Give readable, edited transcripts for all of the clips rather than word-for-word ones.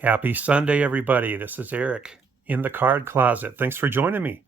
Happy Sunday, everybody. This is Eric in the Card Closet. Thanks for joining me.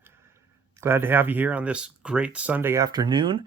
Glad to have you here on this great Sunday afternoon.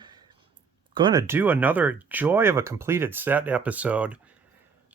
Going to do another Joy of a Completed Set episode.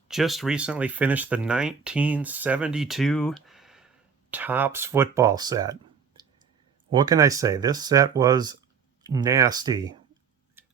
Just recently finished the 1972 Topps football set. What can I say? This set was nasty.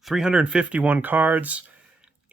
351 cards.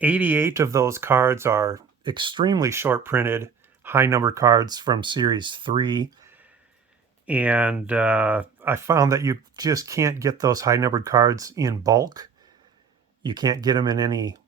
88 of those cards are extremely short printed, high number cards from Series 3. And I found that you just can't get those high numbered cards in bulk. You can't get them in any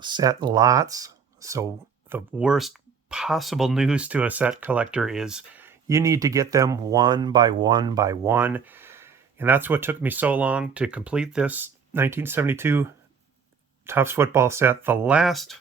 set lots. So the worst possible news to a set collector is you need to get them one by one by one. And that's what took me so long to complete this 1972 Topps football set, the last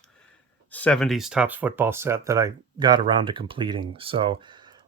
70s Topps football set that I got around to completing. So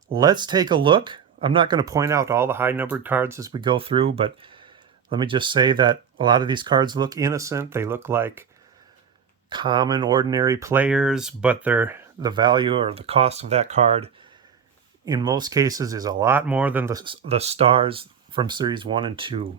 let's take a look. I'm not going to point out all the high numbered cards as we go through, but let me just say that a lot of these cards look innocent. They look like common, ordinary players, but the value or the cost of that card in most cases is a lot more than the stars from Series 1 and 2.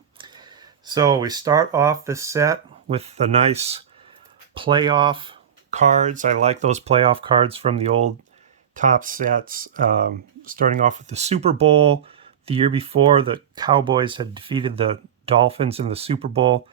So we start off this set with the nice playoff cards. I like those playoff cards from the old Topps sets. Starting off with the Super Bowl. The year before, the Cowboys had defeated the Dolphins in the Super Bowl.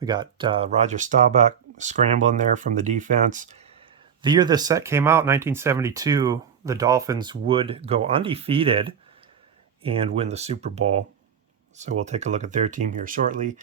We got Roger Staubach scrambling there from the defense. The year this set came out, 1972, the Dolphins would go undefeated and win the Super Bowl. So we'll take a look at their team here shortly.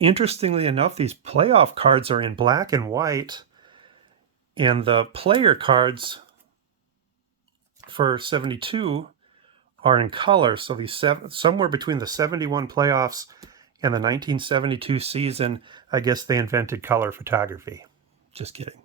Interestingly enough, these playoff cards are in black and white, and the player cards for 72 are in color. So these somewhere between the 71 playoffs and the 1972 season, I guess they invented color photography. Just kidding.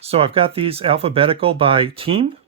So I've got these alphabetical by team.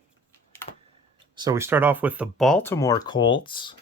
So we start off with the Baltimore Colts.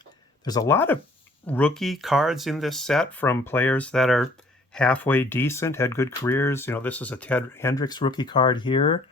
There's a lot of rookie cards in this set from players that are halfway decent, had good careers. This is a Ted Hendricks rookie card here.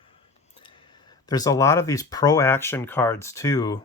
There's a lot of these pro action cards too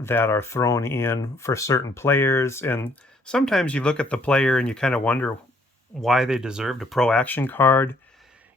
that are thrown in for certain players. And sometimes you look at the player and you kind of wonder why they deserved a pro action card.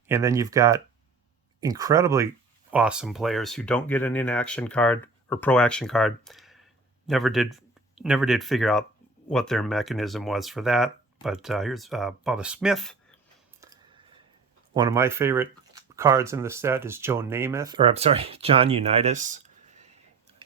And then you've got incredibly awesome players who don't get an in-action card or pro action card. Never did figure out what their mechanism was for that. But here's Bubba Smith. One of my favorite cards in the set is John Unitas.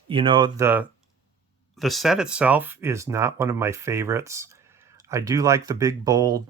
The set itself is not one of my favorites. I do like the big bold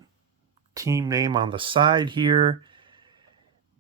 team name on the side here,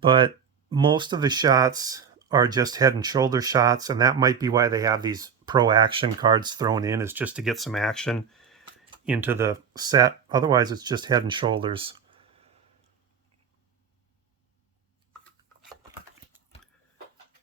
but most of the shots are just head and shoulder shots, and that might be why they have these pro action cards thrown in, is just to get some action into the set. Otherwise, it's just head and shoulders.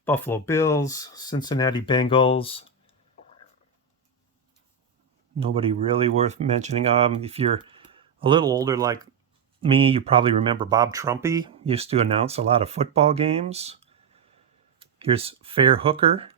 Buffalo Bills, Cincinnati Bengals. Nobody really worth mentioning. If you're a little older like me, you probably remember Bob Trumpy. Used to announce a lot of football games. Here's Fair Hooker.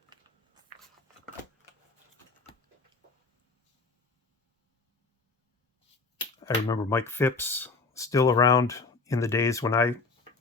I remember Mike Phipps, still around in the days when I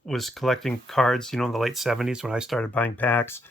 was collecting cards, in the late 70s when I started buying packs.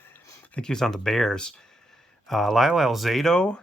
I think he was on the Bears. Lyle Alzado,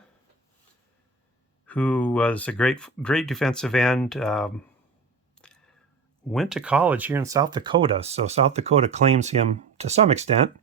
who was a great defensive end, went to college here in South Dakota. So South Dakota claims him to some extent.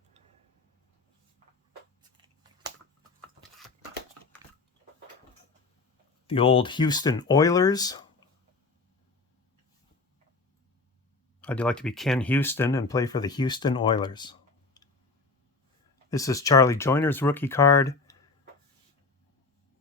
The old Houston Oilers. I'd like to be Ken Houston and play for the Houston Oilers. This is Charlie Joyner's rookie card.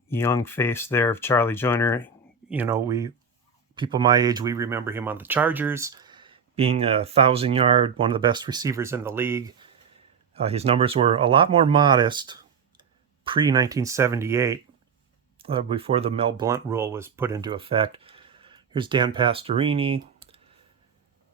Young face there of Charlie Joyner. People my age, we remember him on the Chargers, being 1,000-yard, one of the best receivers in the league. His numbers were a lot more modest pre-1978, before the Mel Blount rule was put into effect. Here's Dan Pastorini.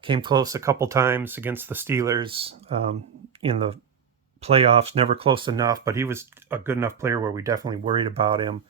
Came close a couple times against the Steelers. in the playoffs, never close enough, but he was a good enough player where we definitely worried about him.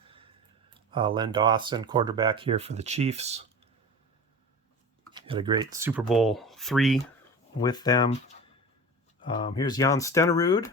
Len Dawson, quarterback here for the Chiefs. Had a great Super Bowl III with them. Here's Jan Stenerud,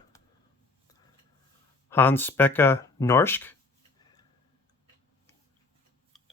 Hans Becke Norsk.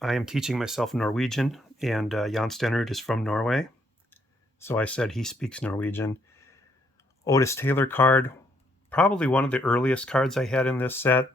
I am teaching myself Norwegian, and Jan Stenerud is from Norway, so I said he speaks Norwegian. Otis Taylor card, probably one of the earliest cards I had in this set.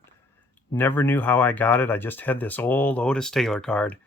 Never knew how I got it. I just had this old Otis Taylor card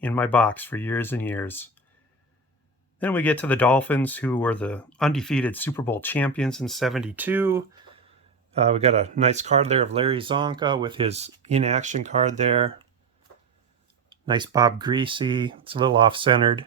in my box for years and years. Then we get to the Dolphins, who were the undefeated Super Bowl champions in '72. We got a nice card there of Larry Zonka with his in-action card there. Nice Bob Griese. It's a little off-centered.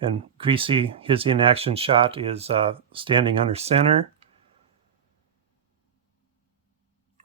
And Griese, his in-action shot is standing under center.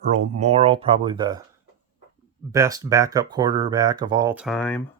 Earl Morrall, probably the best backup quarterback of all time.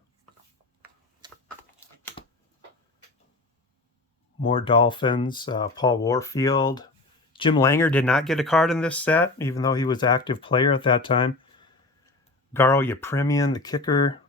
More Dolphins. Paul Warfield. Jim Langer did not get a card in this set, even though he was an active player at that time. Garo Yepremian, the kicker.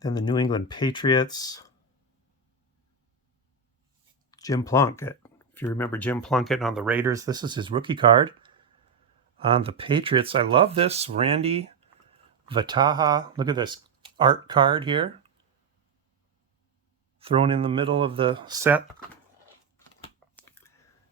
Then the New England Patriots. Jim Plunkett. If you remember Jim Plunkett on the Raiders, this is his rookie card. On the Patriots, I love this. Randy Vataha. Look at this art card here. Thrown in the middle of the set.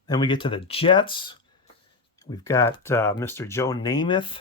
Then we get to the Jets. We've got Mr. Joe Namath.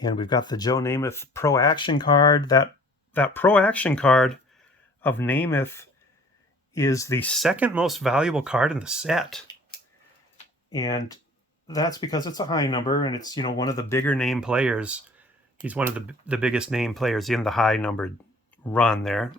And we've got the Joe Namath Pro Action card. That Pro Action card of Namath is the second most valuable card in the set. And that's because it's a high number, and it's, one of the bigger name players. He's one of the biggest name players in the high numbered run there.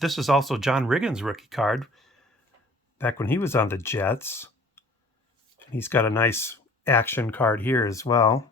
This is also John Riggins' rookie card back when he was on the Jets. He's got a nice action card here as well.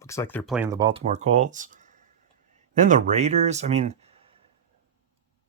Looks like they're playing the Baltimore Colts. Then the Raiders.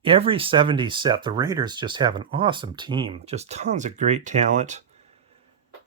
Every 70s set, the Raiders just have an awesome team. Just tons of great talent.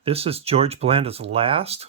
This is George Blanda's last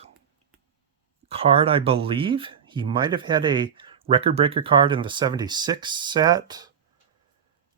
card, I believe. He might have had a record breaker card in the 76 set.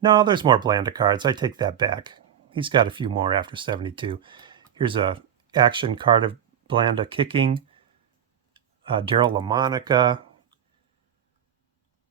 No, there's more Blanda cards. I take that back. He's got a few more after 72. Here's a action card of Blanda kicking. Daryl LaMonica,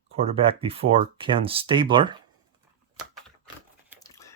quarterback before Ken Stabler.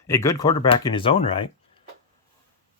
A good quarterback in his own right.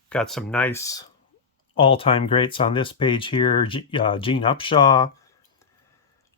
Got some nice all-time greats on this page here. Gene Upshaw.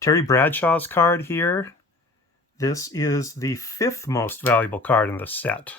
Terry Bradshaw's card here. This is the 5th most valuable card in the set.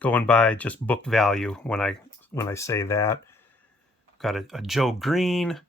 Going by just book value when I say that. Got a Joe Green.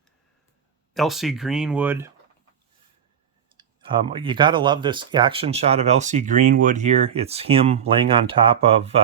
L.C. Greenwood. You got to love this action shot of L.C. Greenwood here. It's him laying on top of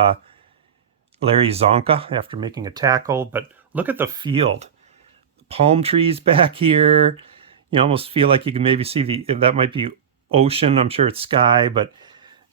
Larry Zonka after making a tackle. But look at the field. Palm trees back here. You almost feel like you can maybe see that might be ocean. I'm sure it's sky. But,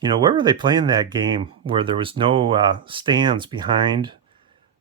where were they playing that game where there was no stands behind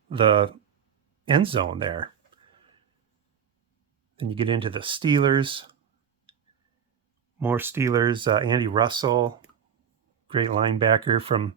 the end zone there? Then you get into the Steelers. More Steelers. Andy Russell, great linebacker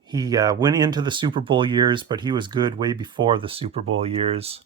he went into the Super Bowl years, but he was good way before the Super Bowl years.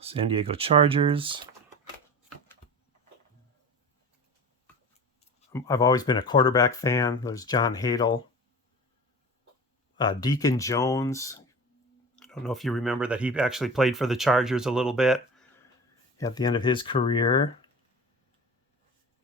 San Diego Chargers. I've always been a quarterback fan. There's John Hadle. Deacon Jones. I don't know if you remember that he actually played for the Chargers a little bit at the end of his career.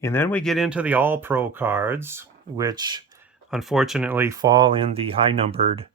And then we get into the All-Pro cards, which unfortunately fall in the high-numbered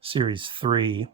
Series 3.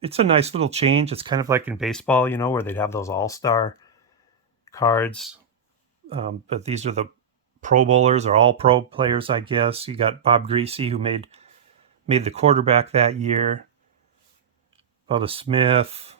It's a nice little change. It's kind of like in baseball, where they'd have those All-Star cards. But these are the Pro Bowlers or All-Pro players, I guess. You got Bob Griese, who made the quarterback that year. Bubba Smith,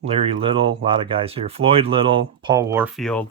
Larry Little, a lot of guys here. Floyd Little, Paul Warfield.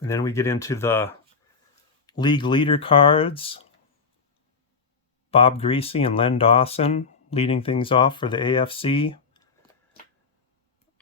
And then we get into the League leader cards. Bob Greasy and Len Dawson leading things off for the AFC.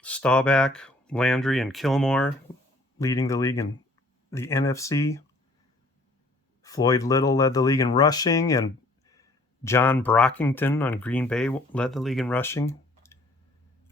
Staubach, Landry, and Kilmore leading the league in the NFC. Floyd Little led the league in rushing, and John Brockington on Green Bay led the league in rushing.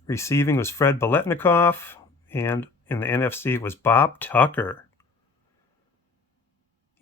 Receiving was Fred Biletnikoff, and in the NFC it was Bob Tucker.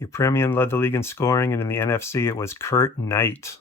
Upremian led the league in scoring, and in the NFC it was Kurt Knight.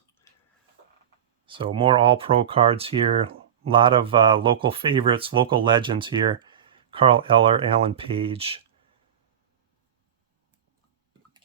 So more all-pro cards here. A lot of local favorites, local legends here. Carl Eller, Alan Page.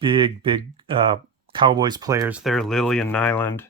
Big Cowboys players there. Lillian Nyland.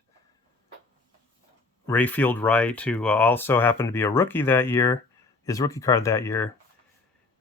Rayfield Wright, who also happened to be a rookie that year. His rookie card that year.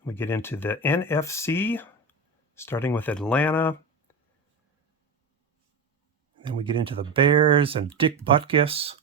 We get into the NFC, starting with Atlanta. Then we get into the Bears and Dick Butkus.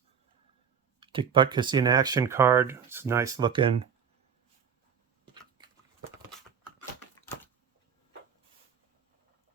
Dick Butkus in action card. It's nice looking.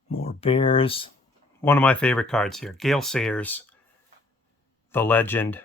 More Bears. One of my favorite cards here. Gale Sayers, the legend.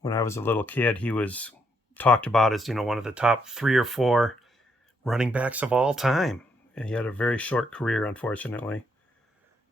When I was a little kid, he was talked about as, one of the top 3 or 4 running backs of all time. And he had a very short career, unfortunately,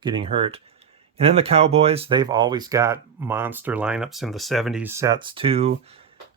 getting hurt. And then the Cowboys, they've always got monster lineups in the 70s sets too.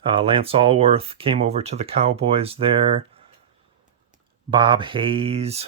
Lance Allworth came over to the Cowboys there. Bob Hayes.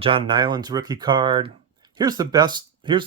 John Nyland's rookie card. Here's the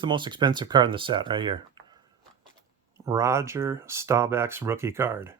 most expensive card in the set right here. Roger Staubach's rookie card.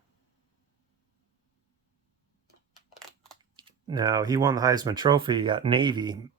Now, he won the Heisman Trophy at Navy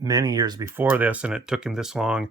many years before this, and it took him this long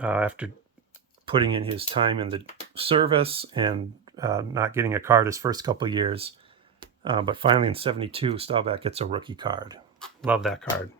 after putting in his time in the service and not getting a card his first couple years. But finally in 72, Staubach gets a rookie card. Love that card.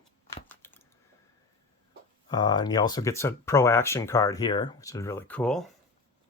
And he also gets a pro action card here, which is really cool.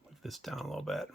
Move this down a little bit.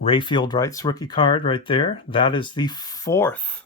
Rayfield Wright's rookie card right there. That is the 4th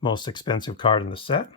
most expensive card in the set.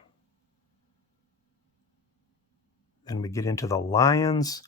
Then we get into the Lions.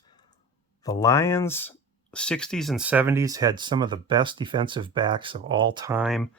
The Lions, 60s and 70s, had some of the best defensive backs of all time.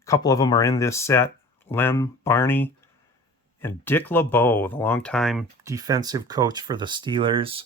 A couple of them are in this set. Lem Barney and Dick LeBeau, the longtime defensive coach for the Steelers.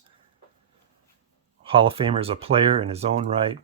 Hall of Famer as a player in his own right.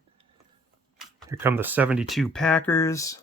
Here come the 72 Packers.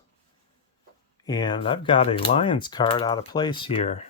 And I've got a Lions card out of place here.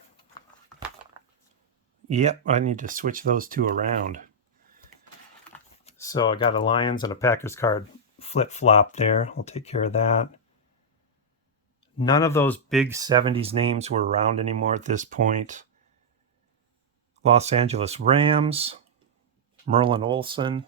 Yep, I need to switch those two around. So I got a Lions and a Packers card flip-flop there. I'll take care of that. None of those big 70s names were around anymore at this point. Los Angeles Rams, Merlin Olsen,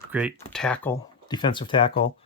great tackle, defensive tackle.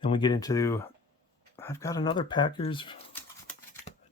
Then we get into, I've got another Packers.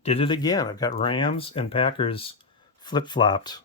Did it again. I've got Rams and Packers flip-flopped.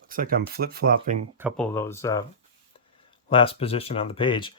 Looks like I'm flip-flopping a couple of those last position on the page.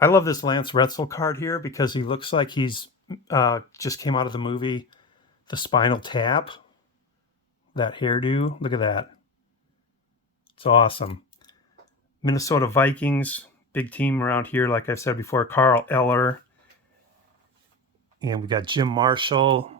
I love this Lance Retzel card here because he looks like he's just came out of the movie The Spinal Tap. That hairdo. Look at that. It's awesome. Minnesota Vikings. Big team around here, like I've said before. Carl Eller. And we got Jim Marshall,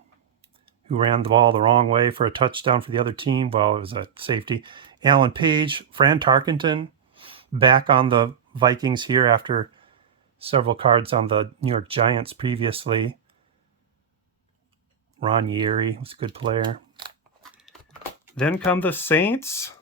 who ran the ball the wrong way for a touchdown for the other team. Well, it was a safety. Alan Page. Fran Tarkenton. Back on the Vikings here after several cards on the New York Giants previously. Ron Yeary was a good player. Then come the Saints.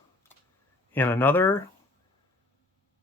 And another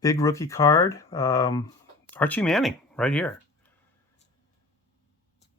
big rookie card. Archie Manning, right here.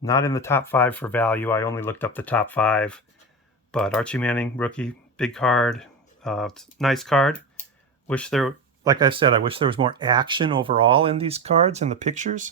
Not in the top 5 for value. I only looked up the top 5. But Archie Manning, rookie, big card. Nice card. Like I said, I wish there was more action overall in these cards and the pictures.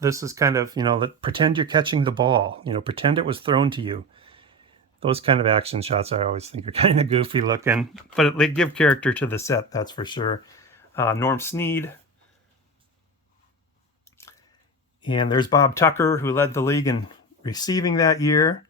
This is kind of, pretend you're catching the ball. Pretend it was thrown to you. Those kind of action shots I always think are kind of goofy looking. But they give character to the set, that's for sure. Norm Snead. And there's Bob Tucker, who led the league in receiving that year.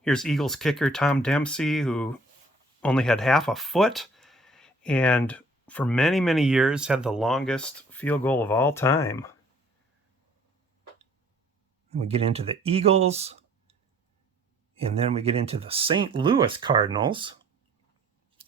Here's Eagles kicker Tom Dempsey, who only had half a foot and for many, many years had the longest field goal of all time. We get into the Eagles, and then we get into the St. Louis Cardinals.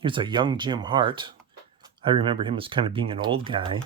Here's a young Jim Hart. I remember him as kind of being an old guy.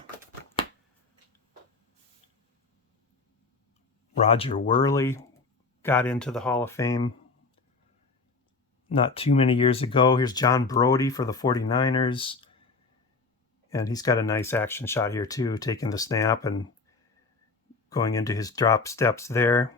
Roger Worley got into the Hall of Fame not too many years ago. Here's John Brody for the 49ers. And he's got a nice action shot here too, taking the snap and going into his drop steps there.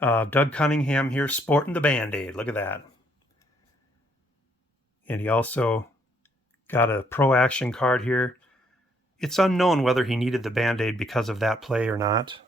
Doug Cunningham here sporting the Band-Aid. Look at that. And he also got a pro action card here. It's unknown whether he needed the Band-Aid because of that play or not.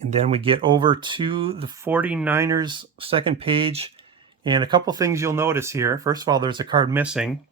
And then we get over to the 49ers second page. And a couple things you'll notice here. First of all, there's a card missing.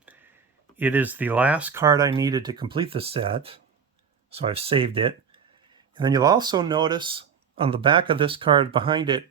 It is the last card I needed to complete the set. So I've saved it. And then you'll also notice on the back of this card behind it,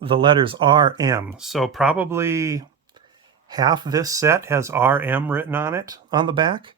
the letters RM. So probably half this set has RM written on it on the back.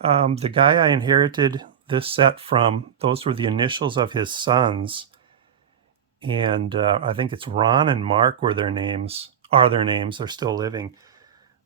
The guy I inherited this set from, those were the initials of his sons. And I think it's Ron and Mark were their names, they're still living.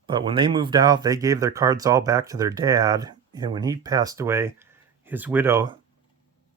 But when they moved out, they gave their cards all back to their dad. And when he passed away, his widow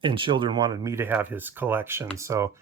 and children wanted me to have his collection. So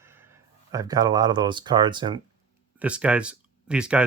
I've got a lot of those cards. And these guys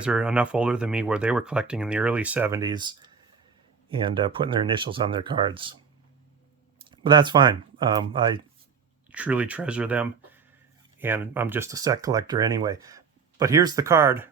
are enough older than me where they were collecting in the early 70s and putting their initials on their cards. But that's fine. I truly treasure them. And I'm just a set collector anyway. But here's the card.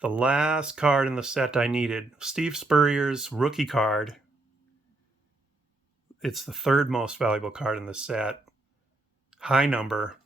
The last card in the set I needed. Steve Spurrier's rookie card. It's the third most valuable card in the set. High number.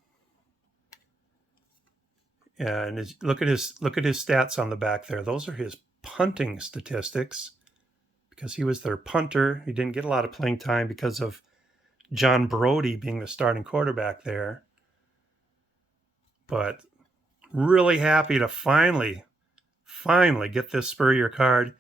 And look at his stats on the back there. Those are his punting statistics because he was their punter. He didn't get a lot of playing time because of John Brody being the starting quarterback there. But really happy to finally get this Spurrier card.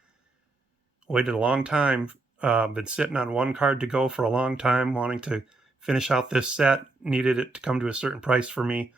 Waited a long time. Been sitting on one card to go for a long time, wanting to finish out this set. Needed it to come to a certain price for me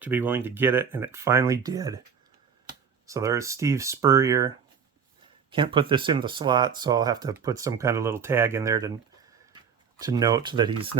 to be willing to get it, and it finally did. So there's Steve Spurrier. Can't put this in the slot, so I'll have to put some kind of little tag in there to note that he's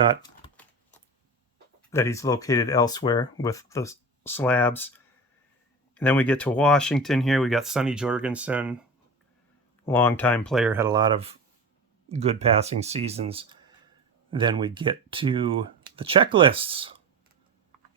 located elsewhere with the slabs. And then we get to Washington here. We got Sonny Jorgensen, longtime player, had a lot of good passing seasons. Then we get to the checklists.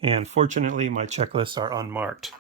And fortunately, my checklists are unmarked.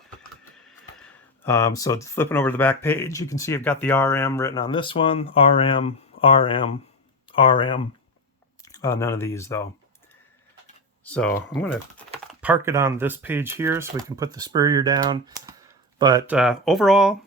So flipping over to the back page, you can see I've got the RM written on this one. RM. None of these, though. So I'm going to park it on this page here so we can put the Spurrier down. But overall,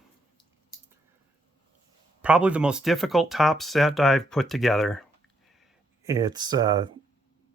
probably the most difficult top set I've put together. It's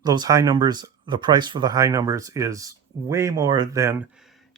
those high numbers. The price for the high numbers is way more than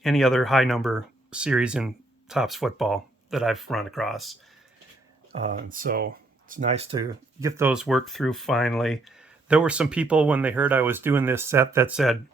any other high number series in Topps football that I've run across. So it's nice to get those worked through finally. There were some people when they heard I was doing this set that said,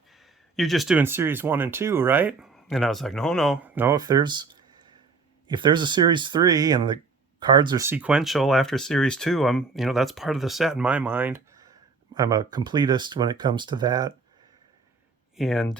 "You're just doing series 1 and 2, right?" And I was like, no. If there's a series 3 and the cards are sequential after series 2, that's part of the set in my mind. I'm a completist when it comes to that. And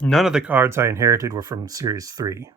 none of the cards I inherited were from series 3.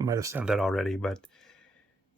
I might have said that already, but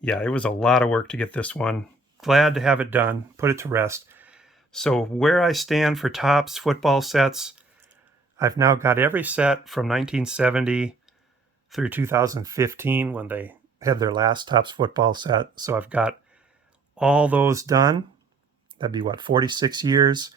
yeah, it was a lot of work to get this one. Glad to have it done, put it to rest. So where I stand for Topps football sets, I've now got every set from 1970 through 2015 when they had their last Topps football set. So I've got all those done. That'd be 46 years.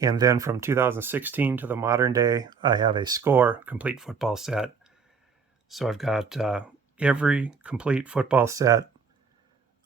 And then from 2016 to the modern day, I have a Score complete football set. So I've got every complete football set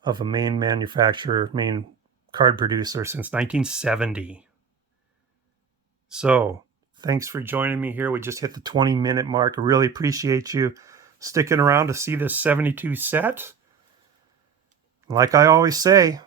of a main manufacturer, main card producer since 1970. So thanks for joining me here. We just hit the 20-minute mark. I really appreciate you sticking around to see this 72 set. Like I always say,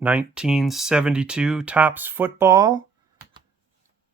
1972 Topps football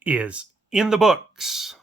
is in the books.